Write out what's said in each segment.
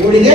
இப்படிங்க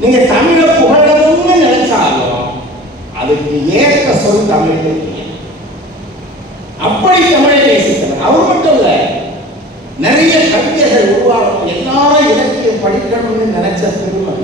நீங்க தமிழை புகழணும்னு நினைச்சாலும் அதுக்கு ஏற்ற சொல் தமிழ் இல்லை. அப்படி தமிழை நேசித்தவர் அவர் மட்டும் இல்ல, நிறைய கவிஞர்கள் உருவாகும், எல்லா இலக்கியம் படிக்கணும்னு நினைச்ச பெருமை.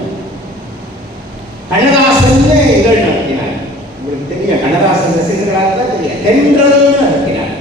கண்ணதாசன் இதழ் நடத்தினார், உங்களுக்கு தெரியும், கண்ணதாசன் ரசிகர்களாக தான் தெரியும், தென்றல்னு நடத்தினார்.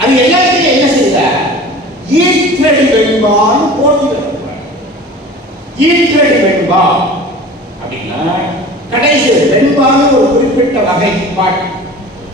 அது எல்லாத்தையும் என்ன செய்தார், ஈற்றடி வெண்பான்னு போட்டி நடத்துவார். ஈற்றடி வெண்பா அப்படின்னா கடைசி வெண்பான்னு ஒரு குறிப்பிட்ட வகை பாட்டு,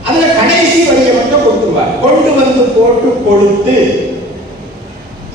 அதுல கடைசி வழியை மட்டும் கொடுத்துருவார். கொண்டு வந்து போட்டு கொடுத்து,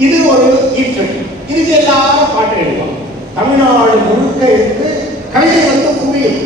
இது ஒரு ஈற்றடி. இதுக்கு எல்லாரும் பாட்டு எழுதுவாங்க. தமிழ்நாடு முழுக்க இருந்து கவிதை வந்து குவியும்.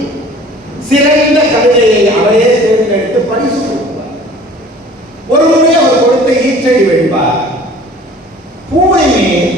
சிறந்த கவிதையை அவரே தேர்ந்தெடுத்து பரிசு கொடுப்பார். ஒரு முறை அவர் கொடுத்த ஈற்றடி வெண்பா, பூவை மேல்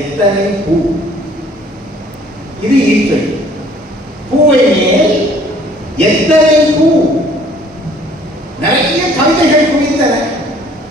எத்தனை பூ. இது ஈற்றடி. பூவை மேல் எத்தனை பூ. நிறைய கவிதைகள் குவித்தன.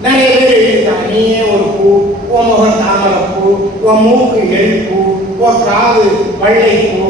நிறைய பேர் எழுதிட்டாங்க, நீயே ஒரு பூ, உன் முகம் தாமரை பூ, உன் மூக்கு எள் பூ, உன் காது வள்ளை பூ,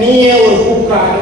நீயே ஒரு பூக்காடு.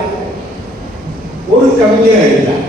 ஒரு கவிஞர் எழுதினார்,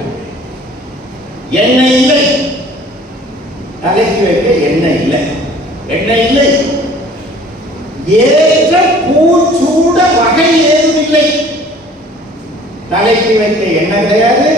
எண்ணெய் இல்லை, தலைக்கு வைக்க எண்ணெய் இல்லை, எண்ணெய் இல்லை, ஏற்ற பூச்சூட வகை ஏதும் இல்லை. தலைக்கு வைக்க எண்ணெய் கிடையாது,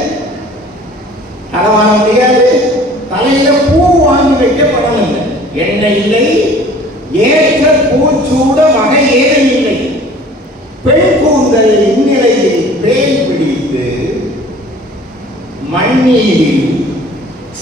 தலைவான முடியாது, தலையில பூ வாங்கி வைக்கப்படும் இல்லை, எண்ணெய் இல்லை, ஏற்ற பூச்சூட வகை ஏதும் இல்லை. பெண் கூந்தல் இந்நிலையில் பேய் பிடித்து மண்ணீரில்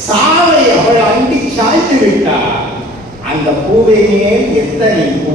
சாவை அவள் அண்டி சாய்த்து விட்டார். அந்த பூவை மேல் எத்தனை பூ.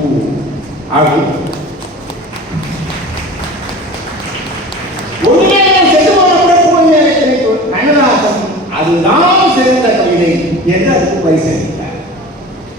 கண்ணதாசன் அதுதான் சிறந்த கவிதை என்று அதுக்கு பரிசளித்தார்.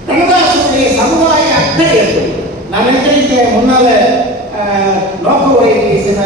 கண்ணதாசனுடைய சமுதாய அக்கறை ஏற்படும். நான் நினைக்கிறேன் முன்னால நோக்க உரை பேசின